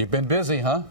You've been busy, huh?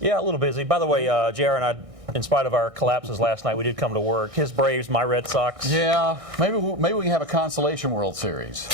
Yeah, a little busy. By the way, JR and I, in spite of our collapses last night, we did come to work. His Braves, my Red Sox. Yeah, maybe we can have a consolation World Series.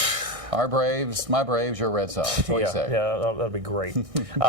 Our Braves, my Braves, your Red Sox. What do you say? Yeah, that'd be great.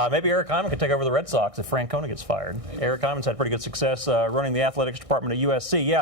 Maybe Eric Hyman could take over the Red Sox if Francona gets fired. Eric Hyman's had pretty good success running the athletics department at USC. Yeah,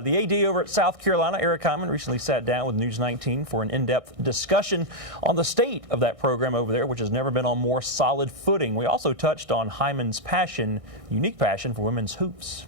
the AD over at South Carolina, Eric Hyman, recently sat down with News 19 for an in-depth discussion on the state of that program over there, which has never been on more solid footing. We also touched on Hyman's passion, unique passion for women's hoops.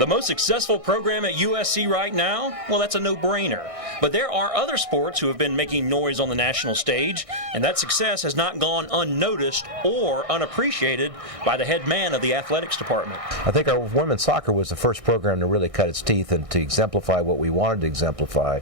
The most successful program at USC right now? Well, that's a no-brainer. But there are other sports who have been making noise on the national stage, and that success has not gone unnoticed or unappreciated by the head man of the athletics department. I think our women's soccer was the first program to really cut its teeth and to exemplify what we wanted to exemplify,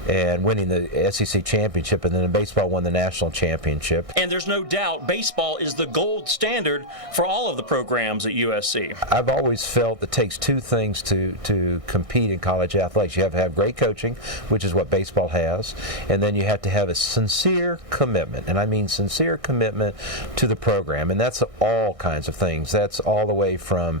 and winning the SEC championship, and then in baseball won the national championship. And there's no doubt baseball is the gold standard for all of the programs at USC. I've always felt it takes two things to compete in college athletics. You have to have great coaching, which is what baseball has, and then you have to have a sincere commitment, and I mean sincere commitment to the program, and that's all kinds of things. That's all the way from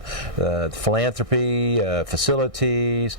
philanthropy, facilities,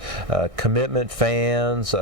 commitment, fans,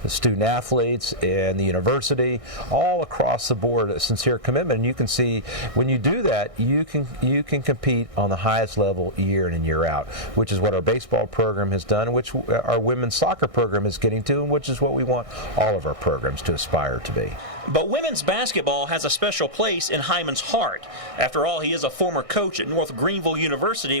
student athletes, and the university, all across the board, a sincere commitment. And you can see when you do that, you can compete on the highest level year in and year out, which is what our baseball program has done, which our women's soccer program is getting to, and which is what we want all of our programs to aspire to be. But women's basketball has a special place in Hyman's heart. After all, he is a former coach at North Greenville University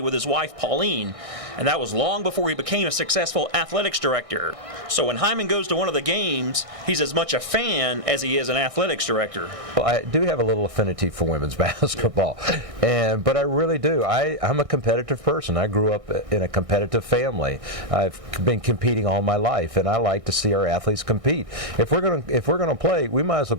with his wife, Pauline, and that was long before he became a successful athletics director. So when Hyman goes to one of the games, he's as much a fan as he is an athletics director. Well, I do have a little affinity for women's basketball, but I really do. I'm a competitive person. I grew up in a competitive family. I've been competing all my life, and I like to see our athletes compete. If we're gonna play, we might as well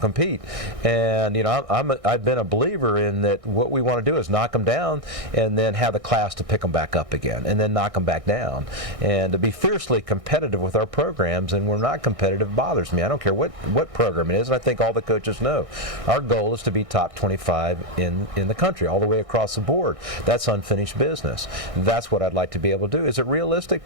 compete. And you know, I've been a believer in that. What we want to do is knock them down, and then have the class to pick them back up again, and then knock them back down, and to be fiercely competitive with our programs. And we're not competitive bothers me. I don't care what program it is, and I think all the coaches know. Our goal is to be top 25 in the country, all the way across the board. That's unfinished business. That's what I'd like to be able to do. Is it realistic?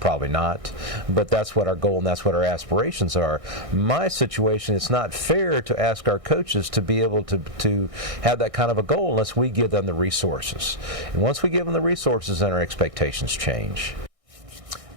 Probably not, but that's what our goal and that's what our aspirations are. My situation, it's not fair to ask our coaches to be able to have that kind of a goal unless we give them the resources. And once we give them the resources, then our expectations change.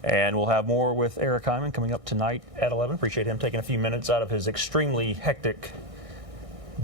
And we'll have more with Eric Hyman coming up tonight at 11. Appreciate him taking a few minutes out of his extremely hectic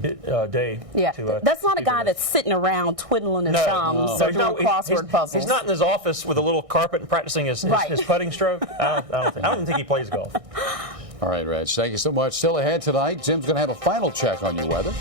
day. Yeah, that's not a guy that's sitting around twiddling his thumbs or doing crossword puzzles. He's not in his office with a little carpet and practicing his putting stroke. I don't even think he plays golf. All right, Reg, thank you so much. Still ahead tonight, Jim's going to have a final check on your weather.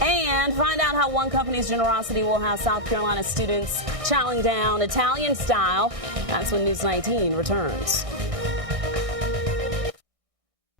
And find out how one company's generosity will have South Carolina students chowing down Italian style. That's when News 19 returns.